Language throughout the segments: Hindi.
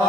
अली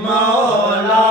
मौला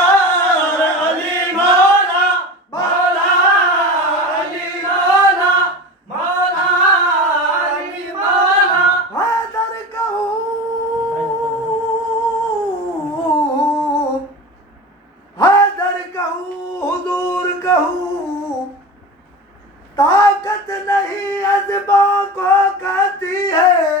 ताकत नहीं अज़बा को कहती है,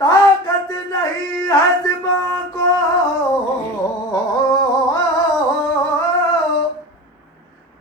ताकत नहीं अज़बा को,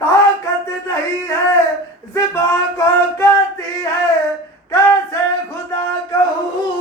ताकत नहीं है ज़बा को कहती है, कैसे खुदा कहूँ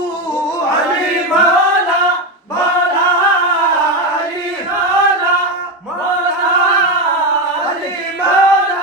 अली मौला मौला अली मौला मौला अली मौला।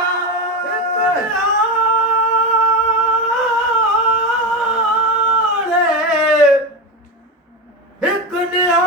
एक निहाले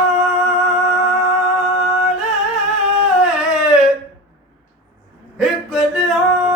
एक निहाले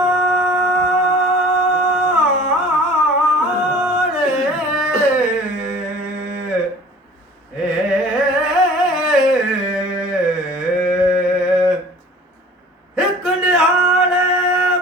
एक निहाले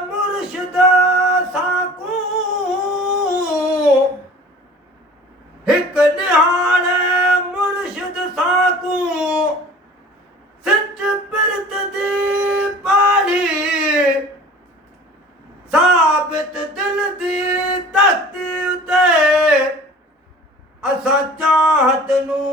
मुर्शिद साकू, एक निहाले मुर्शिद साकू, सिट पिरत दी पाली, साबित दिल दी तख्ती उते, असा चाहत नू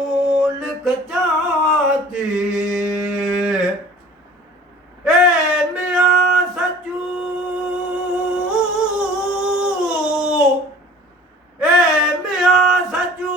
लिख चाहती, ए मियां सचू ए मियां सचू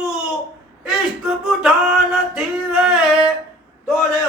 इश्क बुढ़ा न थीवे, तोड़े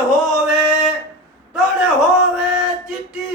होवे चिट्टी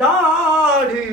दाढ़ी।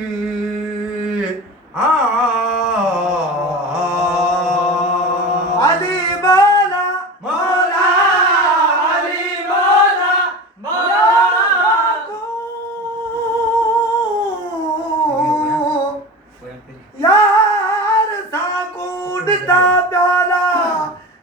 अली मौला मौला अली मौला मौला को यार साकूडता प्याला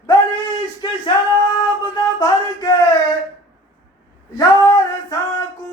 बरिश की शराब न भर के, यार साकू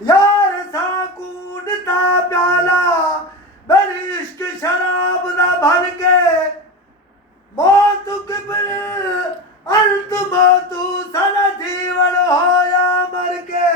यार साकूडता प्याला बरिश की शराब न भर के, मौत किबिर अंत मौतू सन जीवन होया मर के,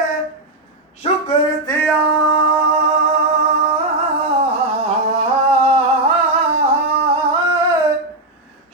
शुक्र थिया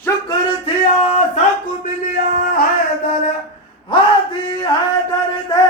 शुक्र थिया साकू मिलिया हैदर हादी हैदर दे।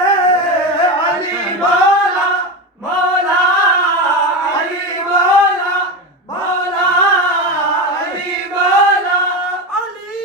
अली मौला मौला अली मौला मौला अली मौला अली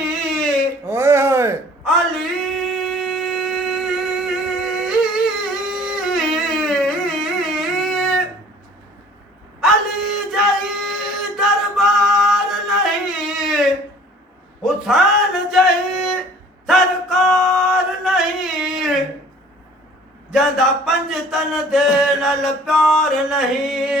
जंदा पंज तन दे नाल प्यार नहीं,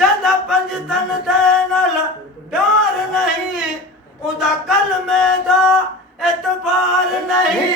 जंदा पंज तन दे नाल प्यार नहीं, उदा कलमे दा एतबार नहीं।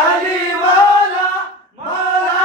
अली मौला मौला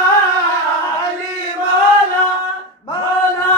अली मौला मौला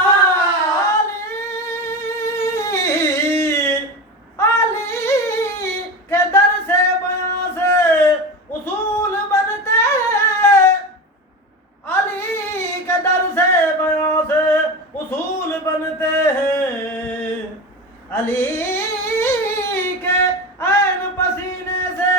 अली के दर से बयां से उसूल बनते हैं, अली के दर से बयां से उसूल बनते हैं, अली के ऐन पसीने से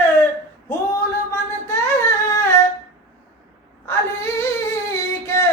फूल बनते हैं, अली के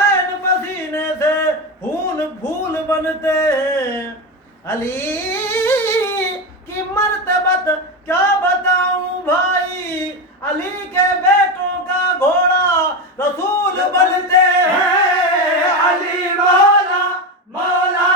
ऐन पसीने से फूल फूल बनते हैं, अली की मर्तबत क्या बताऊं भाई, अली के बेटों का घोड़ा रसूल बनते हैं। अली मौला मौला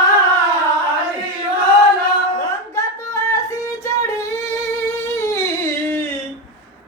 अली मौला रंगत ऐसी चढ़ी,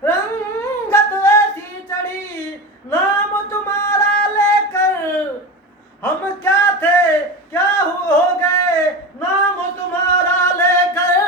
रंगत ऐसी चढ़ी, नाम तुम्हारा लेकर हम क्या थे क्या हो गए, नाम तुम्हारा लेकर।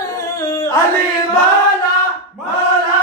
अली मौला मौला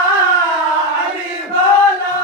अली मौला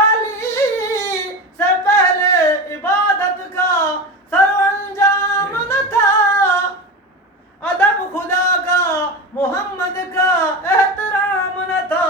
अली से पहले इबादत का सरअंजाम न था, अदब खुदा का मोहम्मद का एहतराम न था,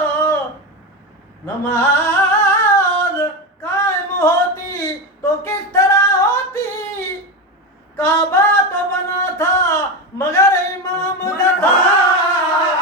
नमाज कायम होती तो किस तरह होती, काबा तो बना था मगर इमाम न था।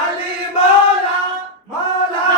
अली मौला मौला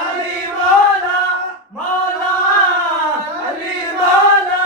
अली मौला मौला अली मौला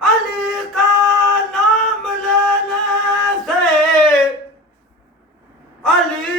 अली का नाम लेने से अली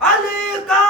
अली का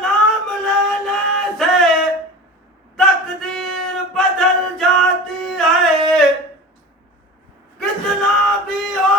नाम लेने से तकदीर बदल जाती है, कितना भी हो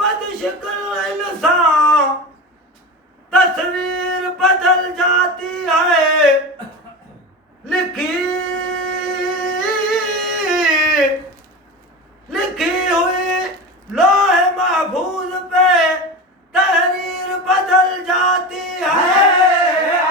बदशक्ल इंसान तस्वीर बदल जाती है, लिखी लिखी हुई लोहे महफूज पे तहरीर बदल जाती है।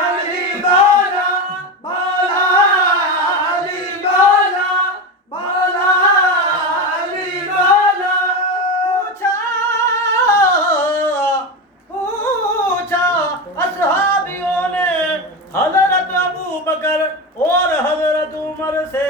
अली मौला मौला अली मौला मौला अली मौला पूछा असहाबियों ने हजरत अबू बकर और हजरत उमर से,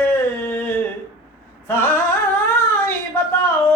साईं बताओ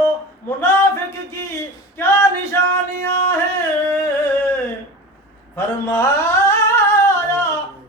मुनाफिक की क्या निशानियां हैं, फरमाया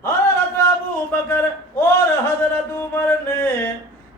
हजरत अबू बकर और हजरत उमर ने,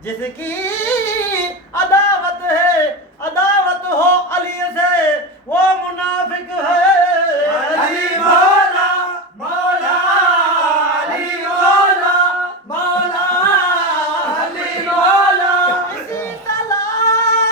जिसकी अदावत है अदावत हो अली से वो मुनाफिक है। अली मौला मौला अली मौला मौला अली मौला इसी तलाश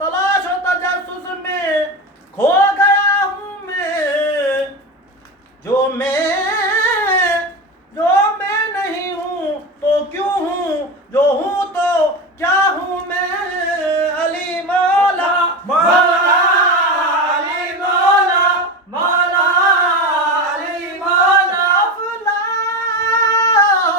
तलाश और तजस्सुस में खो गया हूँ मैं, जो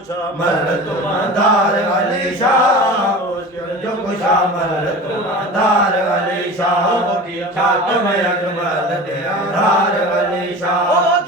कुशा मल तुम धार अली शाह जो कुशा मल तुम धार अली शाह छात में अकमल दे धार अली शाह